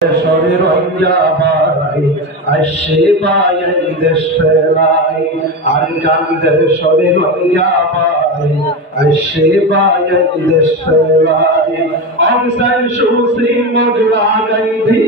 শরীর অঞ্জাবাই আসে বায়াই দেশ ফেলাই আর কান্দের শরীর অঞ্জাবাই আসে বায়াই দেশ ফেলাই অংসার সুসি মগলা গাইদি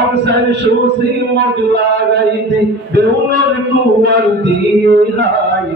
অংসার সুসি মগলা গাইদি বেউনের কুয়াল দিয়ে হাই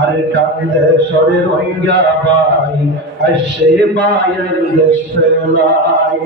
আর কান্দের শরীর অঞ্জাবাই আসে বায়াই দেশ ফেলাই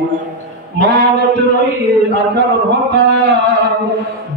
মনত রয়ে আকার হতাম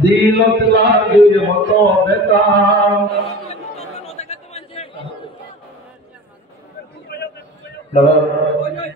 দিলত লাগে হত বেতাম দাদা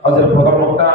আজের প্রধান বক্তা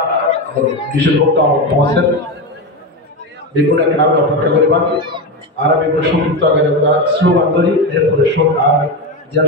বিশেষ বক্তা আমার পৌঁছেন দেখুন এক নামে অপেক্ষা করিবা আর আমি একটু সংযুক্ত আগে স্লোগান ধরি এরপরে আর যার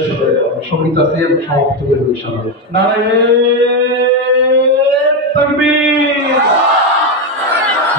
সঙ্গীত আছে সমাপ্ত করবো ইনশাআল্লাহ। নারায়ে তাকবীর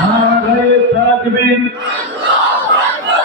নারায়ে তাকবীর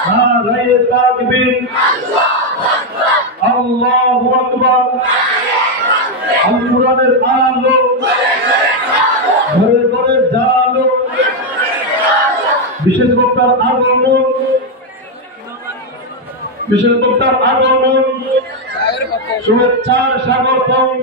নারায়ে তাকবীর আল্লাহু আকবার। আল কোরআনের আলো ঘরে ঘরে জালো বিশেষ বক্তার আগমন বিশেষ বক্তার আগমন শুভেচ্ছার স্বাগতম।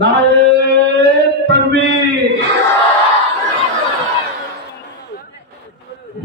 নারায়ে তাকবীর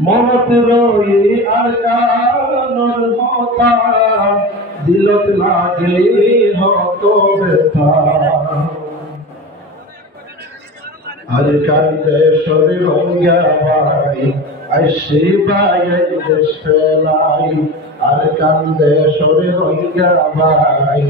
মনত রয়ে আর কানর হতা দিলত লাগে হত ব্যথা আর কান্দে শরীর অঙ্গাবাই আসে বায়াই দেশ ফেলাই আর কান্দে শরীর অঙ্গাবাই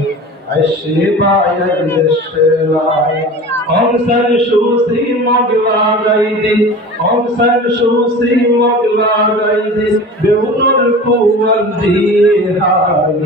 আসে বায়াই দেশ ফেলাই অংসার সুসি মগলা গাইদি অংসার সুসি মগলা গাইদি বেউনের কুয়াল দিয়ে হাই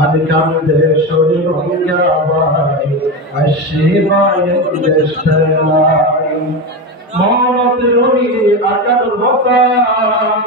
আর কান্দে শরীর অঙ্গাবাই আসে বায়াই দেশ ফেলাই মনত রয়ে আকার হতাম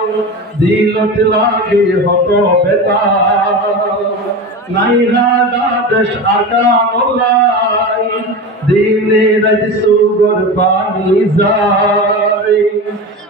দিলত লাগে হত বেতাম নাইরা দেশ আকামলাই দিনে রাত সুগর পানি যায়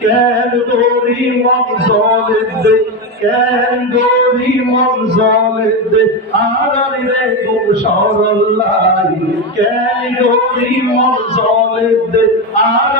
কেন গরি মন জলে দে কেন গরি মন জলে দে আর রে গুম সরলাই কেন গরি মন জলে দে আর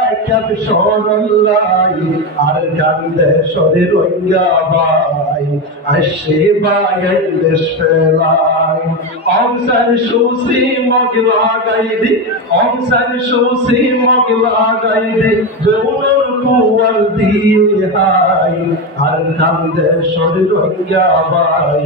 আকাব সরলাই আর কান্দে শরীর অঙ্গাবাই আসে বায়াই দেশ ফেলাই অংসার সুসি মগলা গাইদি অংসার সুসি মগলা গাইদি বেউনের কুয়াল দিয়ে হাই আর কান্দে শরীর অঙ্গাবাই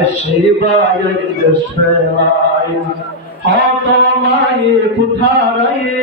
আসে বায়াই দেশ ফেলাই হত মায়ে কুঠারায়ে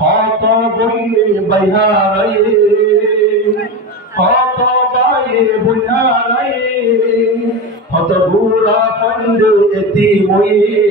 হত বইনে বাইহারায়ে হত বায়ে বুঝারায়ে হত বুড়া পন্ডে এতি ময়ে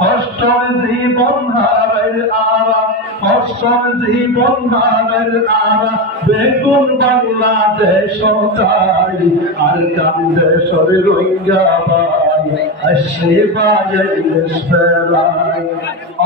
হস্তর জীবন হারের আরা হস্তর জীবন হারের আরা বেগুন বাংলাদেশ চাই আর কান্দে শরীর অঙ্গাবাই আসে বায়াই দেশ ফেলাই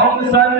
অংসার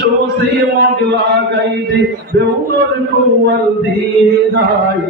সুসি মগলা গাইদি বেউনের কুয়াল দিয়ে হাই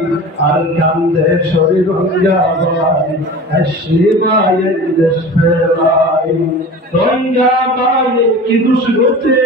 আর কান্দে শরীর অঙ্গাবাই আসে বায়াই দেশ ফেলাই অঙ্গাবাই কি দুষ গোছে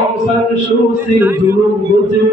অংসার সুসি জুলুম গোছে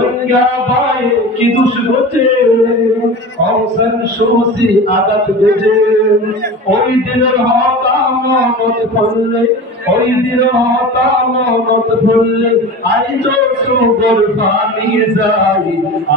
অঙ্গাবাই কি দুষ গোছে অংসার সুসি আঘাত গোছে ওই দিনের হতাম মত পড়লে ওই দিন হতাম মত পড়লে আইজ সুগর পানি যাই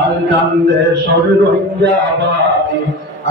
আর কান্দে শরীর অঙ্গাবাই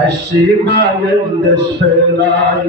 আসে বায়াই দেশ ফেলাই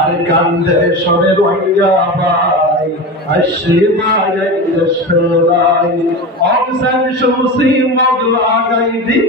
আর কান্দে শরীর অঙ্গাবাই আসে বায়াই দেশ ফেলাই অংসার সুসি মগলা গাইদি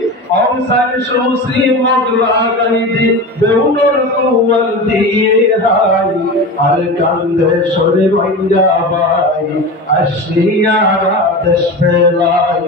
অংসার সুসি মগলা গাইদি বেউনের কুয়াল দিয়ে হাই আর কান্দে শরীর অঙ্গাবাই আসে দেশ ফেলাই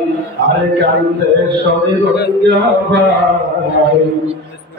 আর কান্দে শরীর অঙ্গাবাই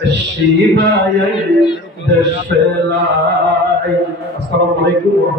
আসে বায়াই দেশ ফেলাই। আসসালামু আলাইকুম।